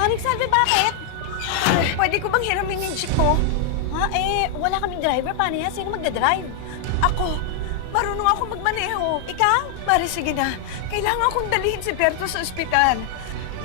Maring Salve, bakit? Pwede ko bang hiramin yung jeep mo? Ha, wala kaming driver. Paano yan? Sino magdadrive? Ako, marunong ako magmaneho. Ikaw? Mare, sige na. Kailangan akong dalhin si Berto sa ospital.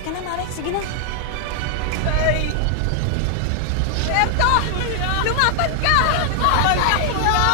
Ika na, Maring. Sige na. Ay! Berto! Lumaban ka! Lumaban ka, kuya!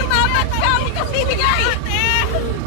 Lumaban ka! Huwag kang bibigay!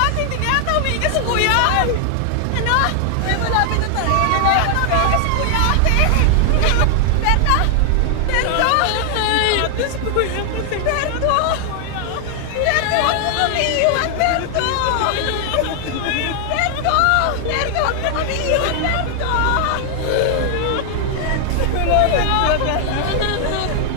Ate, hindi niya ata huminga si kuya! Ano? Ay, malapit na tayo. Lumaban ka! Huminga si kuya, ate! Berto! Berto! Ate, si kuya. Berto! Berto, huwag mo kami iwan, Berto! Berto! Berto, huwag mo kami iwan, Berto!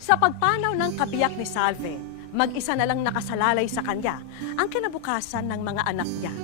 Sa pagpanaw ng kabiyak ni Salve, mag-isa na lang nakasalalay sa kanya ang kinabukasan ng mga anak niya.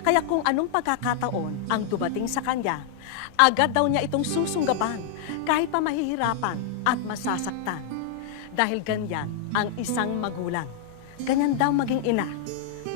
Kaya kung anong pagkakataon ang dumating sa kanya, agad daw niya itong susunggaban kahit pa mahihirapan at masasaktan. Dahil ganyan ang isang magulang. Ganyan daw maging ina.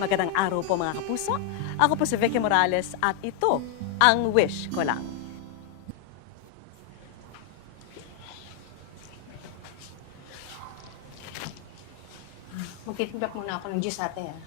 Magandang araw po mga kapuso. Ako po si Vicky Morales at ito ang Wish Ko Lang. Magtitimbak muna ako ng juice, ate, ah.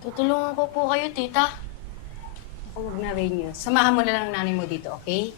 Tutulungan ko po kayo, tita. Ako, huwag na rin yun. Samahan mo na lang ang nanay mo dito, okay?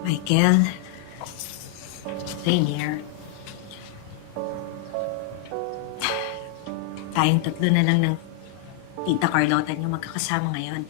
Michael, Rainier, tayong tatlo na lang ng Tita Carlota niyo magkakasama ngayon.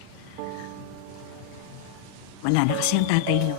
Wala na kasi ang tatay niyo.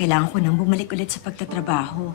Kailangan ko nang bumalik ulit sa pagtatrabaho.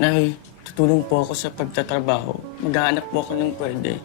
Nay, tutulong po ako sa pagtatrabaho. Maghahanap po ako ng pwede.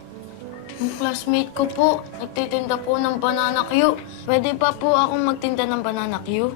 Yung classmate ko po, nagtitinda po ng banana Q. Pwede pa po akong magtinda ng banana Q?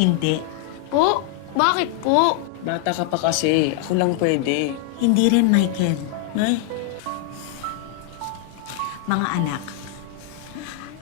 Hindi. Po? Bakit po? Bata ka pa kasi. Ako lang pwede. Hindi rin, Michael. Nay, Mga anak,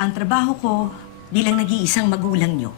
ang trabaho ko bilang nag-iisang magulang nyo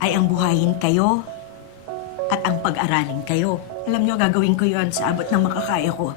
ay ang buhayin kayo at ang pag-aralin kayo. Alam nyo, gagawin ko yon sa abot ng makakaya ko.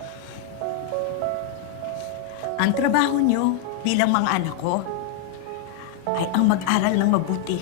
Ang trabaho nyo bilang mga anak ko ay ang mag-aral ng mabuti.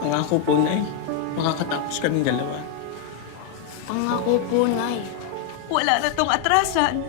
pangako po, Nay. Makakatapos kaming dalawa. Pangako po, Nay. Wala na tong atrasan.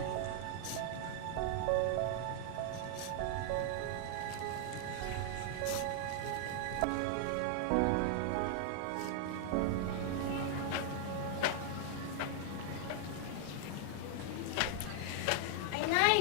Ay, Nay!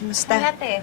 Kumusta? Ate.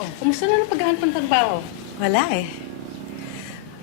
Oh, kumusta na ang paghahanap ng trabaho? Wala eh.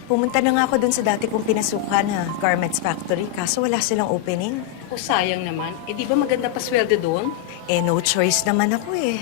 Pumunta na nga ako dun sa dati kong pinasukan na garments factory, kaso wala silang opening. O, sayang naman. Eh, di ba maganda pa sweldo doon? Eh, no choice naman ako eh.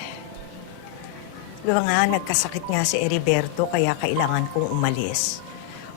Diba nga, nagkasakit nga si Heriberto, kaya kailangan kong umalis.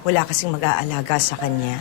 Wala kasing mag-aalaga sa kanya.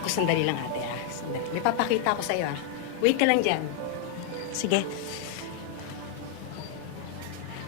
Ako, sandali lang, ate, ah. Sandali. May papakita ko sa'yo, ah. Wait ka lang dyan. Sige.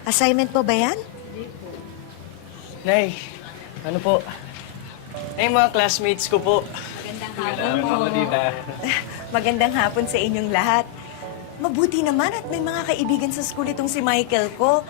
Assignment mo ba yan? Nay, ano po? Ay, mga classmates ko po. Magandang hapon sa inyong lahat. Mabuti naman at may mga kaibigan sa school itong si Michael ko.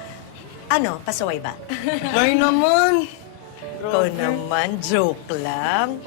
Ano, pasaway ba? Nay naman! Ikaw naman, joke lang.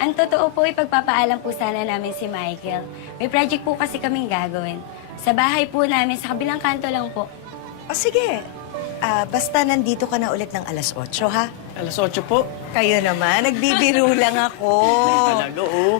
Ang totoo po, ipagpapaalam po sana namin si Michael. May project po kasi kaming gagawin. Sa bahay po namin, sa kabilang kanto lang po. O sige, basta nandito ka na ulit ng alas 8, ha? Alas 8 po. Kayo naman, nagbibiro lang ako. Talaga, oh.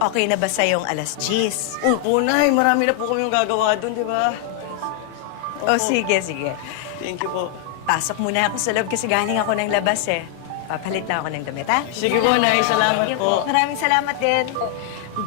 Okay na ba sa'yong alas 10? Opo, Nay. Marami na po kami yung gagawa doon, di ba? O sige, sige. Thank you po. Pasok muna ako sa loob kasi galing ako ng labas eh. Papalit na ako ng damit, ha? Sige po, Nay. Salamat po. Maraming salamat din.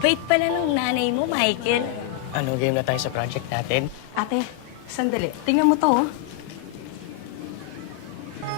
Bait pala ng nanay mo, Michael. Ano, game na tayo sa project natin? Ate, sandali. Tingnan mo to, oh.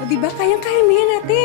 O, di ba? Kayang-kaya mo yan, ate.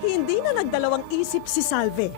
Hindi na nagdalawang isip si Salve.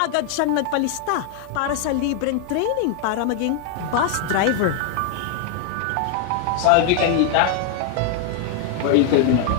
Agad siyang nagpalista para sa libreng training para maging bus driver. Salve Kanita, For interview na po.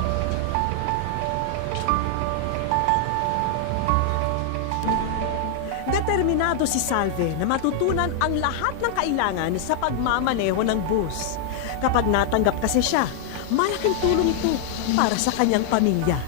Determinado si Salve na matutunan ang lahat ng kailangan sa pagmamaneho ng bus. Kapag natanggap kasi siya, malaking tulong ito para sa kanyang pamilya.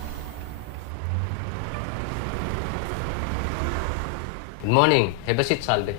Good morning. Have a seat, Salve.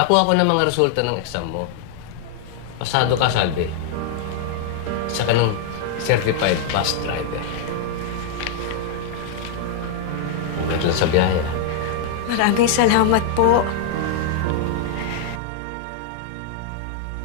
Nakuha ko ng mga resulta ng exam mo. Pasado ka, Salve. Isa ka ng certified bus driver. Huwag lang sa biyahe, ah. Maraming salamat po.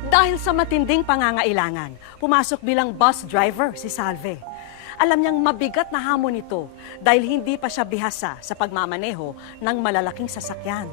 Dahil sa matinding pangangailangan, pumasok bilang bus driver si Salve. Alam niyang mabigat na hamon ito dahil hindi pa siya bihasa sa pagmamaneho ng malalaking sasakyan.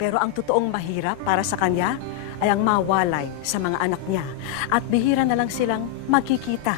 Pero ang totoong mahirap para sa kanya ay ang mawalay sa mga anak niya at bihira na lang silang magkikita.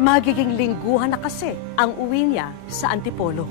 Magiging lingguhan na kasi ang uwi niya sa Antipolo.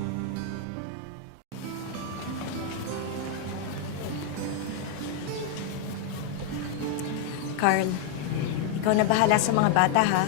Carl, ikaw na bahala sa mga bata, ha?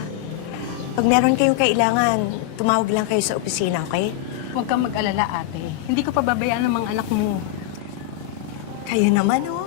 Pag meron kayong kailangan, tumawag lang kayo sa opisina, okay? Huwag kang mag-alala, ate. Hindi ko pababayaan ng mga anak mo. Kayo naman, oh.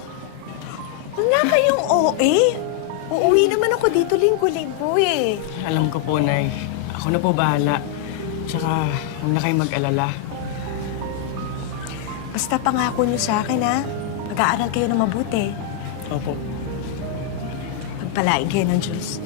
Huwag na kayong OA. Uuwi naman ako dito linggo-linggo, eh. Alam ko po, Nay. Ako na po bahala. Tsaka, huwag na kayong mag-alala. Basta pangako niyo sa akin, ha? Mag-aaral kayo na mabuti. Opo. Pagpalain kayo ng Diyos.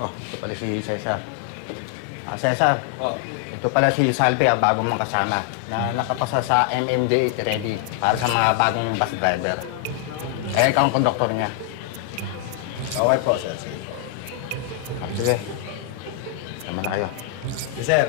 Oh, ito pala si Cesar. Cesar. Ito pala si Salve, bagong mong kasama, na nakapasa sa MMDA ready para sa mga bagong bus driver. Eh, ikaw ang konduktor niya. Okay po, sir. Sige. Tama na kayo. Sir.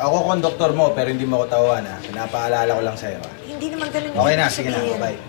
Ako konduktor mo, pero hindi mo ko tawaan, ha? Pinapaalala ko lang sa'yo, ha? Hindi naman ganun. Okay yung na, sige na. sabihin. Bye.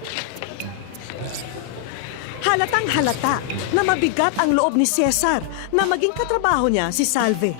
Halatang halata na mabigat ang loob ni Cesar na maging katrabaho niya si Salve.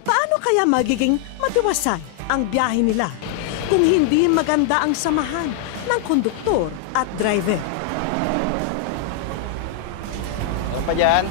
Paano kaya magiging matiwasay ang biyahe nila kung hindi maganda ang samahan ng konduktor at driver? Ano pa dyan?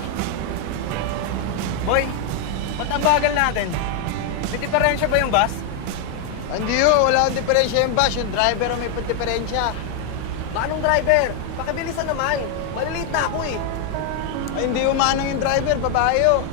Boy, ba't ang bagal natin? May diferensya ba yung bus? Hindi yun. Wala akong diferensya yung bus. Yung driver ang may diferensya. Paanong driver? Pakibilisan naman. Maliliit na ako, eh. Ay, hindi umanong yung driver. Babae yun.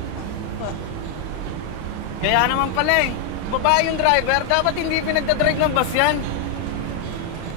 Kaya naman pala, eh. Babae yung driver, dapat hindi pinagdadrive ng bus yan.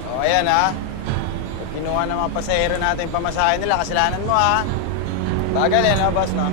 O, ayan, ha. Pag kinuha ng mga pasahero natin yung pamasahe nila, kasalanan mo, ha. Bagal, eh, no, boss, no?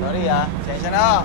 Sorry, ha. Sensya na, ho.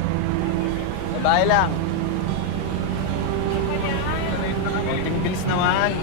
Babae lang. Konting bilis naman.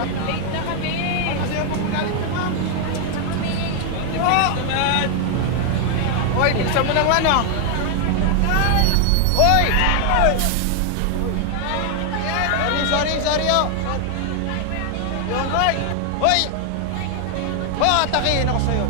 Late na kami. Hoy, bilisan mo naman, oh. Hoy! Sorry, oh. Yung, hoy! Hoy! Atakihin ako sa'yo.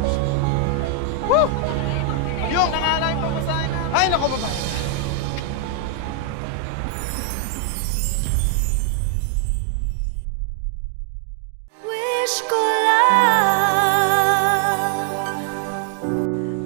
Woo! Yung! Nangalang yung pamasahin na. Ay, naku, baba.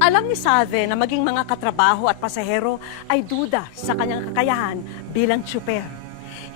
Alam ni Salve na maging mga katrabaho at pasahero ay duda sa kanyang kakayahan bilang tsuper.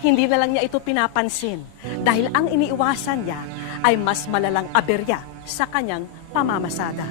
Hindi na lang niya ito pinapansin dahil ang iniiwasan niya ay mas malalang aberya sa kanyang pamamasada.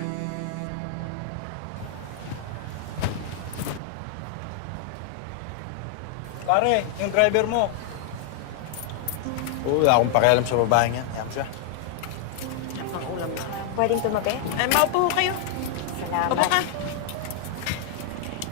Pare, yung driver mo. Wala akong pakialam sa babaeng yan. Ayan siya. Pwedeng tumabi? Ay, maupo kayo. Salamat. Opo ka.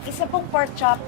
Isa pong pork chop.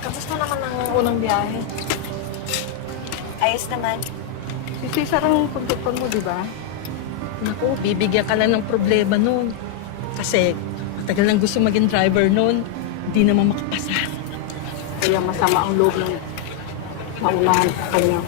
Kamusta naman ang unang biyahe? Ayos naman. Si Cesar ang konduktor mo, di ba? Naku, bibigyan ka lang ng problema nun. Kasi matagal nang gusto maging driver nun. Hindi naman makapasa. Kaya masama ang loob ng maunahan sa kanya.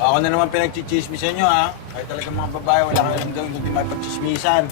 Ako na naman pinagchichismisan nyo, ha? Kahit talaga mga babae, wala kang alam gawin kundi may pagchismisan.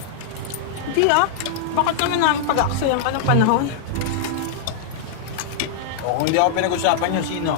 Hindi ah. Bakit naman namin pag-aaksayan ka ng panahon? O kung hindi ako pinag-usapan nyo, sino?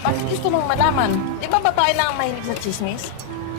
Bakit gusto mong malaman? Di ba babae lang ang mahilig sa chismis?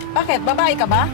Bakit? Babae ka ba?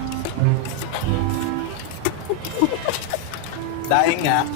Daing nga.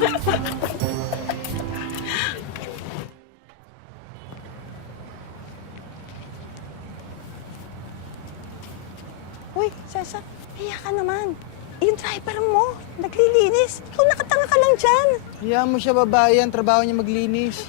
Uy, Cesar, hiya ka naman. Yung driver mo, naglilinis. Ikaw nakatanga ka lang dyan. Hayaan mo siya, babae yan. Trabaho niya maglinis.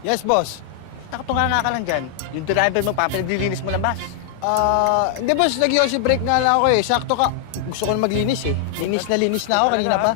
Yes, boss. Nakatunga ka lang dyan. Yung driver mo, papinaglilinis mo ng bus. Hindi boss, nag-yosi break nga lang ako eh. Sakto ka. Gusto ko na maglinis eh. Linis na ako kanina pa.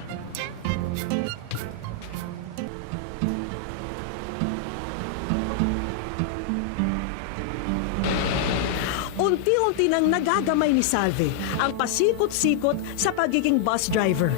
Unti-unti nang nagagamay ni Salve ang pasikot-sikot sa pagiging bus driver.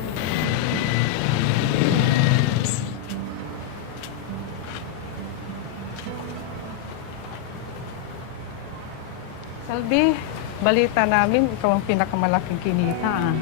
Salvi, balita namin, ikaw ang pinakamalaking kinita.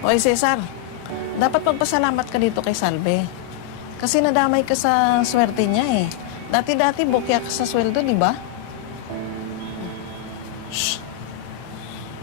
Oy, Cesar, dapat magpasalamat ka dito kay Salve. Kasi nadamay ka sa swerte niya eh. Dati-dati bukya ka sa sweldo, di ba?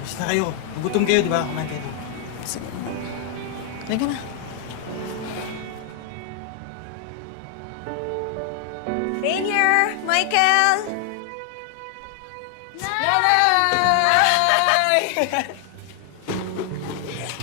Basta kayo. Nagutom kayo, di ba? Kumain kayo. Sige. Halika na. Rainier! Michael!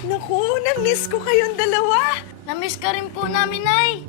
Naku, na-miss ko kayong dalawa. Namiss ka rin po namin, Nay.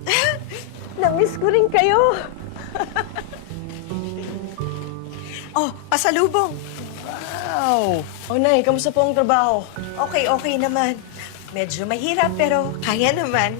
Na-miss ko rin kayo. Oh, pasalubong. Wow! O, Nay, kamusta po ang trabaho? Okay, okay naman. Medyo mahirap pero kaya naman.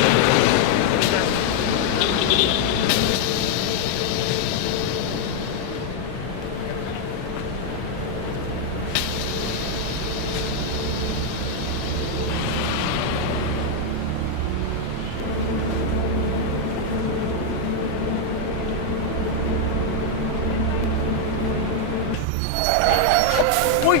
Uy!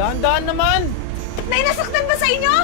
Dahan-dahan naman! Nay, nasaktan ba sa inyo?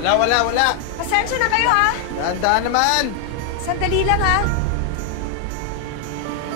Wala. Pasensya na kayo, ha? Dahan-dahan naman! Sandali lang, ha?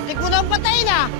Hindi ko na patayin ah!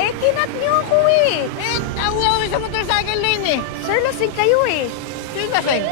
Eh, kinat niyo ako, eh. Tawag ako sa motorcycle lane eh! Sir, lasing kayo, eh. Sino kasi?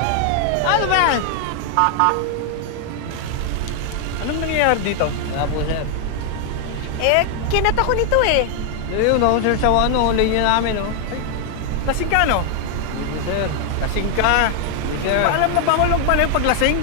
Ano ba yan? Anong nangyayari dito? Wala po, sir. Eh, kinat ako nito, eh. Yun, sir, sa lane namin, Lasing ka, no? Hindi, sir. Lasing ka. Hindi, sir. Alam na bawal magmanaw pag lasing?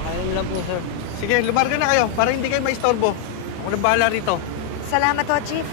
Kaya mo lang po, sir. Sige, lumarga na kayo para hindi kayo maistorbo. Ako na bahala rito. Salamat, ho, Chief.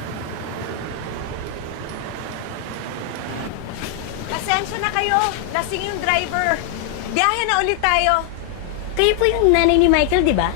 Pasensya na kayo. Lasing yung driver. Biyahe na ulit tayo. Kayo po yung nanay ni Michael, di ba?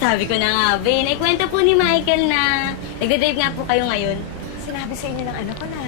Sabi ko na nga, Ben, kwento po ni Michael na nagdadrive nga po kayo ngayon. Sinabi sa inyo ng ano ko na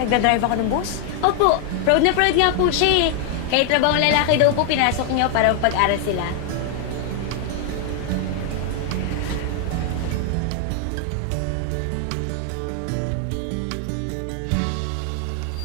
nagdadrive ako ng bus? Opo, proud na proud nga po siya eh. Kahit trabahong lalaki daw po pinasok niyo para mapag-aral sila.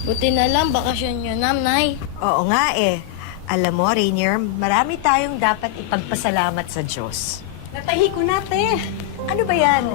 Buti na lang, bakasyon nyo na, Nay. Oo nga eh. Alam mo, Rainier, marami tayong dapat ipagpasalamat sa Diyos. Natahi ko na, te. Ano ba yan?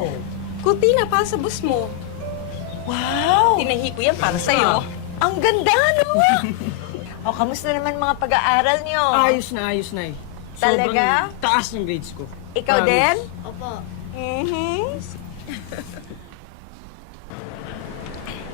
Kutina pa sa bus mo. Wow! Tinahi ko yan para sa'yo. Ang ganda, no? O, kamusta naman mga pag-aaral niyo? Ayos na, eh. Talaga? Sobrang taas ng grades ko. Ikaw din? Opo.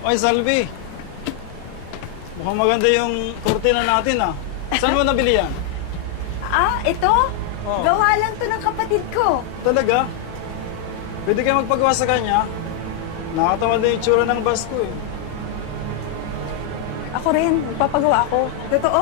Oy, Salvi. Mukhang maganda yung kurtina natin ah. Saan mo nabili yan? Ah, ito? Oo. Gawa lang to ng kapatid ko. Talaga? Pwede kayo magpagawa sa kanya? Nakatamad na yung itsura ng bus ko eh. Ako rin, magpapagawa ako. Totoo?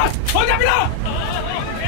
kikilos! Hold up ito!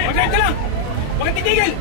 Mag-drive ka lang! Huwag kang titigil!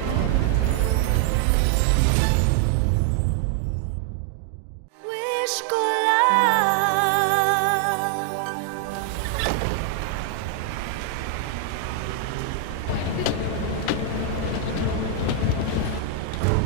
Wish ko lang.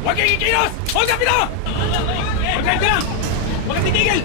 Huwag kang kikilos! Hold up ito! Mag-drive ka lang! Huwag kang titigil!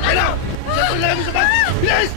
Ano? Saan lang yung sabat? Bilis!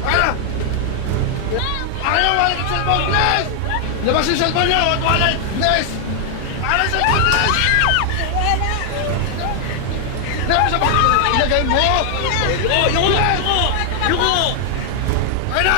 Ano? Ano? Wala yung cellphone! Bilis! Labas yung cellphone niyo! Wala! Bilis! Ano yung cellphone? Bilis! Labas yung sabat! Ilagay mo! Yuko! Yuko! Akin na!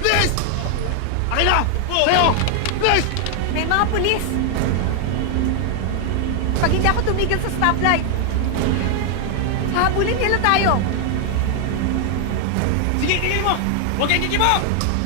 Bilis! Akin na! Sa'yo! Bilis! May mga pulis. Pag hindi ako tumigil sa stoplight, habulin nila tayo. Sige, tigil mo! Huwag kayong kikibo!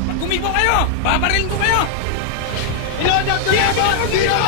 Pag kumibo kayo, babarilin ko kayo! Ilodap ko na ako! Dito!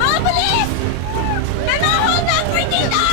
Mga pulis! May mga hold number dito!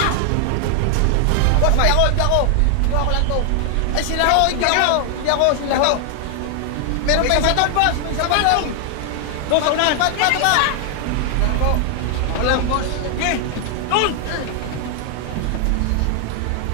Boss, hindi ako! Hindi ako lang to! Ay, sila ako! Hindi ako! Sila ako! Meron pa yung sabat, boss! May sabat doon! Boss, unahan! Pato ba? Ako lang, boss! Okay! Doon!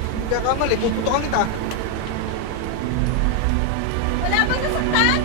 Hindi ka kamali, puputokan kita! Wala bang nasaktan?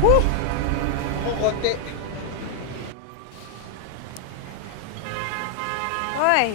Ako, konti. Hoy!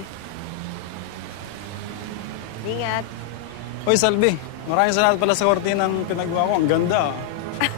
Ingat. Hoy, Salvi. Maraming salamat pala sa kortinang pinagawa ko. Ang ganda.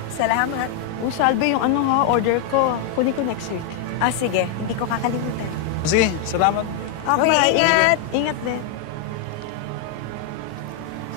Salamat. Salve yung order ko. Kunin ko next week. Ah, sige. Hindi ko kakalimutan. Sige, salamat. Okay, ingat. Ingat din.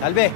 Salve.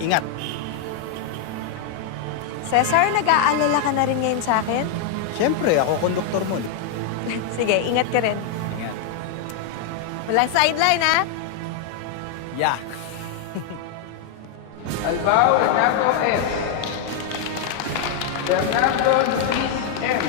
Ingat. Cesar, nag-aalala ka na rin ngayon sa akin? Siyempre, ako konduktor mo. Sige, ingat ka rin. Ingat. Walang sideline, ha? Yeah. Albao Renato S. Bernardo Luis M.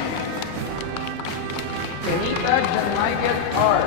Benita John Michael R.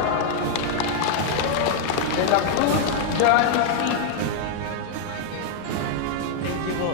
De la Cruz John C. Thank you po.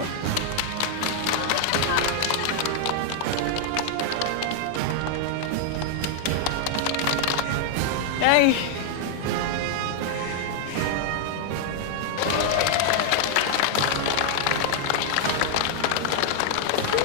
Hey!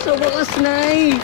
Sa wakas, Nay!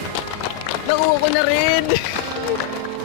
Nakuha ko na rin!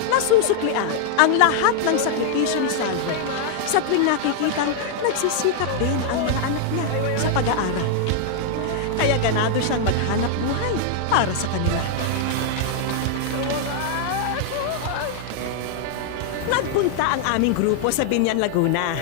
Nasusuklian ang lahat ng sakripisyo ni Salve sa tuwing nakikitang nagsisikap din ang mga anak niya sa pag-aaral. Kaya ganado siyang maghanap buhay para sa kanila. Nagpunta ang aming grupo sa Binyan, Laguna.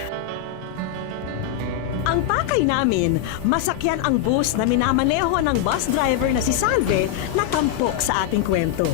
Ang pakay namin, masakyan ang bus na minamaneho ng bus driver na si Salve na tampok sa ating kwento.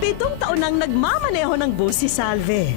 7 taon nang nagmamaneho ng bus si Salve.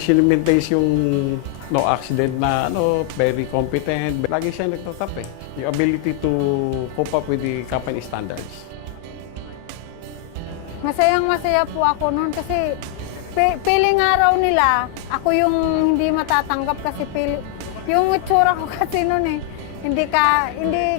Sinimintays yung no accident na very competent. Lagi siya nagtatap eh. Yung ability to cope up with the company standards. Masayang-masaya po ako noon kasi piling araw nila, ako yung hindi matatanggap kasi yung itsura ko kasi noon eh. Hindi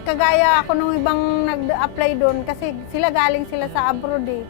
kagaya ako nung ibang nag-apply doon kasi galing sila sa abroad eh.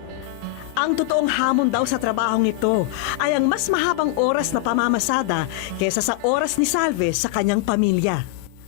Ang totoong hamon daw sa trabahong ito ay ang mas mahabang oras na pamamasada kesa sa oras ni Salve sa kanyang pamilya.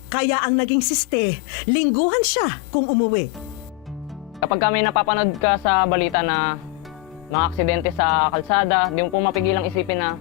Kaya ang naging siste, lingguhan siya kung umuwi. Kapag kami napapanood ka sa balita na mga aksidente sa kalsada, di mo po mapigilang isipin na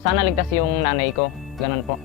sana ligtas yung nanay ko. Ganun po.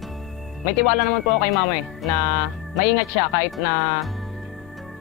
May tiwala naman po ako kay mama na maingat siya kahit na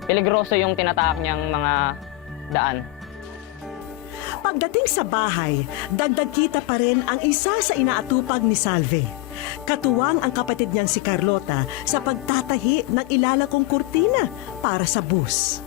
peligroso yung tinatahak niyang mga daan. Pagdating sa bahay, dagdag kita pa rin ang isa sa inaatupag ni Salve. Katuwang ang kapatid niyang si Carlota sa pagtatahi ng ilalakong kurtina para sa bus.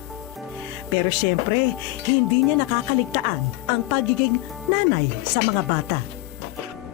Pero siyempre, hindi niya nakakaligtaan ang pagiging nanay sa mga bata.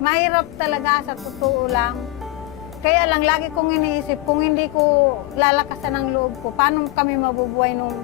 Mahirap talaga sa totoo lang. Kaya lang, lagi kong iniisip, kung hindi ko lalakasan ang loob ko, paano kami mabubuhay nung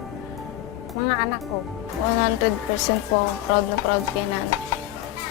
mga anak ko? 100% po ako proud na proud kay nanay.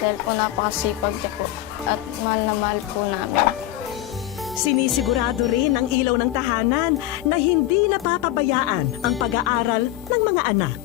Dahil po napakasipag niya po at mahal na mahal po namin. Sinisigurado rin ng ilaw ng tahanan na hindi napapabayaan ang pag-aaral ng mga anak.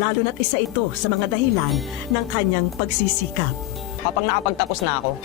Lalo na't isa ito sa mga dahilan ng kanyang pagsisikap. Kapag nakapagtapos na ako,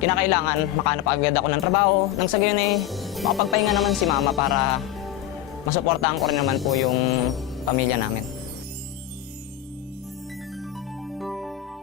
kinakailangan makahanap agad ako ng trabaho. Nang sa gayon eh, makapagpahinga naman si mama para masuportahan ko rin naman po yung pamilya namin.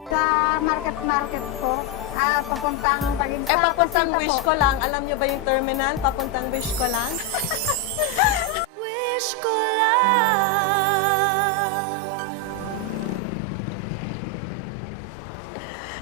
Sa market po, papuntang Taguig. Papuntang wish ko lang. Alam niyo ba yung terminal? Papuntang wish ko lang. Wish ko lang.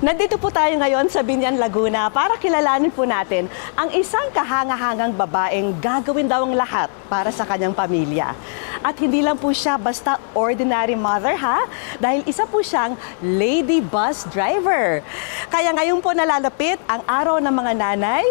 Nandito po tayo ngayon sa Binyan, Laguna para kilalanin po natin ang isang kahanga-hangang babaeng gagawin daw ang lahat para sa kanyang pamilya. At hindi lang po siya basta ordinary mother ha, dahil isa po siyang lady bus driver. Kaya ngayon po nalalapit ang araw ng mga nanay,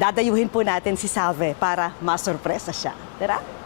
dadayuhin po natin si Salve para masurpresa siya. Tara!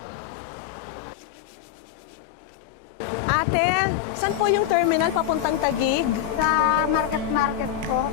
Ate, saan po yung terminal papuntang Taguig? Sa market po,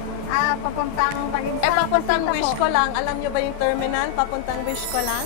papuntang Taguig. Papuntang wish ko lang. Alam niyo ba yung terminal? Papuntang wish ko lang.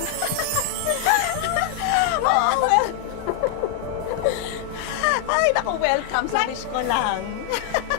Oh, well. Ay, naku, welcome sa wish ko lang.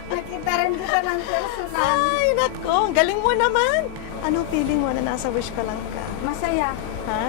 Nakita rin kita ng personal. Ay, naku, galing mo naman. Anong feeling mo na nasa wish ko lang ka? Masaya. Ha?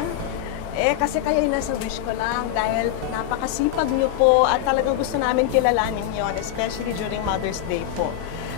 Kasi kayo yung nasa wish ko lang dahil napakasipag niyo po at talagang gusto namin kilalanin yon, especially during Mother's Day po.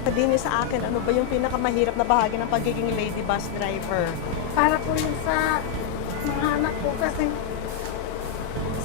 Sabihin niyo sa akin, ano ba yung pinakamahirap na bahagi ng pagiging lady bus driver? Para po yun sa mga anak ko kasi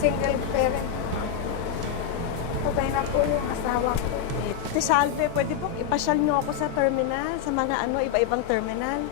single parent. Patay na po yung asawa ko. Ate Salve, pwede po ipasyal niyo ako sa terminal, sa mga iba-ibang terminal?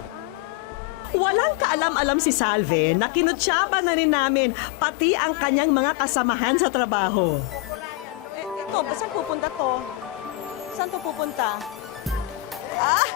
Walang kaalam-alam si Salve na kinutsyaba na rin namin pati ang kanyang mga kasamahan sa trabaho. Ito, saan pupunta to? Saan to pupunta? Ah!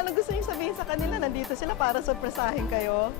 Ano gusto niyo sabihin sa kanila? Nandito sila para surpresahin kayo?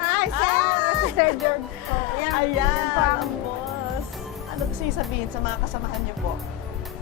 Hi, sir! Si Sir George po. Ayan, ang boss. Ano gusto niyo sabihin sa mga kasamahan niyo po?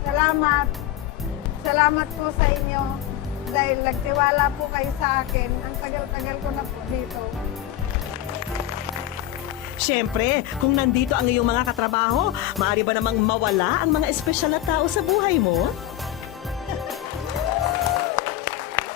Salamat. Salamat po sa inyo dahil nagtiwala po kayo sa akin. Ang tagal-tagal ko na po dito. Siyempre, kung nandito ang iyong mga katrabaho, maaari ba namang mawala ang mga espesyal na tao sa buhay mo?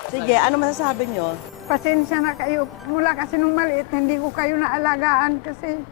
Sige, ano masasabi niyo? Pasensya na kayo. Mula kasi nung maliit, hindi ko kayo naalagaan kasi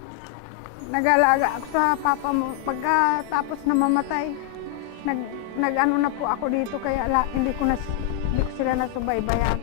nag-alaga ako sa papa mo. Pagkatapos na mamatay, nag-ano na po ako dito kaya hindi ko sila nasubaybayan.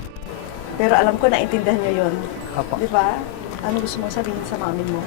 Pero alam ko, naintindihan niyo yun. Opo. Di ba? Ano gusto mo sabihin sa mami mo?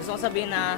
Gusto kong sabihin na,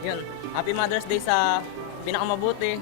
yun, Happy Mother's Day sa pinakamabuti,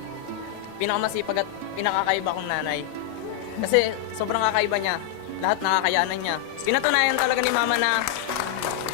pinakamasipag at pinakakaiba kong nanay. Kasi sobrang kakaiba niya, lahat nakakayanan niya. Pinatunayan talaga ni mama na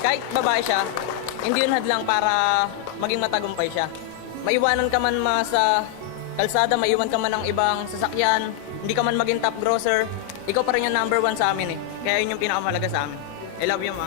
kahit babae siya, hindi yun hadlang para maging matagumpay siya. Maiwanan ka man sa kalsada, maiwan ka man ng ibang sasakyan, hindi ka man maging top grosser, ikaw pa rin yung number 1 sa amin eh. Kaya yun yung pinakamahalaga sa amin. I love you, ma.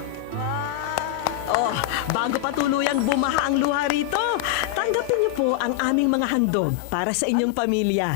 Oh, bago pa tuluyang bumaha ang luha rito, tanggapin niyo po ang aming mga handog para sa inyong pamilya.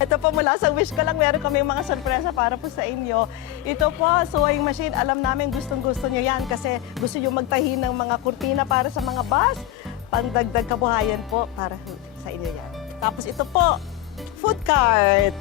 Ito po, mula sa wish ko lang, meron kami mga sorpresa para po sa inyo. Ito po, sewing machine. Alam namin gustong-gusto niyo yan kasi gusto niyo magtahi ng mga kurtina para sa mga bus. Pandagdag kabuhayan po para sa inyo yan. Tapos ito po, food cart.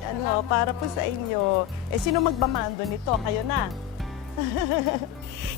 Yan ho, para po sa inyo. Sino magbamando nito? Kayo na.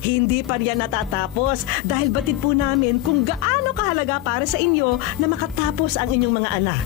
Hindi pa riyan natatapos dahil batid po namin kung gaano kahalaga para sa inyo na makatapos ang inyong mga anak.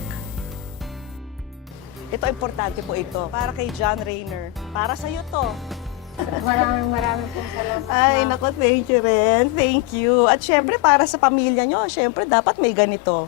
Ito, importante po ito. Para kay John Rayner. Para sa iyo to. Maraming pong salamat. Ay, nako, thank you rin. Thank you. At syempre, para sa pamilya nyo, syempre, dapat may ganito.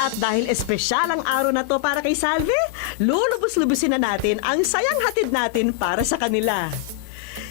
At dahil espesyal ang araw na to para kay Salve, lulubos-lubusin na natin ang sayang hatid natin para sa kanila.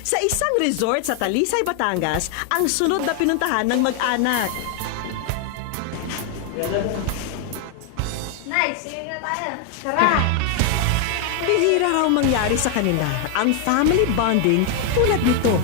Sa isang resort sa Talisay, Batangas, ang sunod na pinuntahan ng mag-anak. Nay, guys, swimming na tayo. Tara! Bihira raw mangyari sa kanila ang family bonding tulad nito.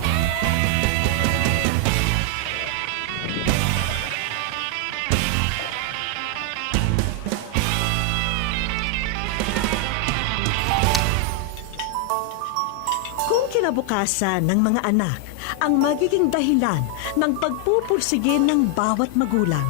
Kung kinabukasan ng mga anak ang magiging dahilan ng pagpupursige ng bawat magulang,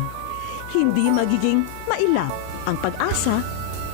hindi magiging mailap ang pag-asa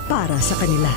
para sa kanila.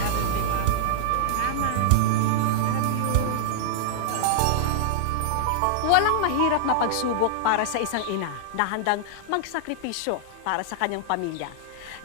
Walang mahirap na pagsubok para sa isang ina na handang magsakripisyo para sa kanyang pamilya.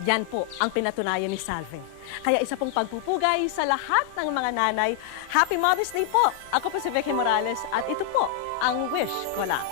Yan po ang pinatunayan ni Salve. Kaya isa pong pagpupugay sa lahat ng mga nanay. Happy Mother's Day po! Ako po si Vicky Morales at ito po ang wish ko lang.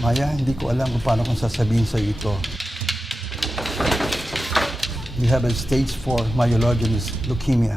Maya, hindi ko alam kung paano kong sasabihin sa ito. You have a stage 4 myelogenous leukemia.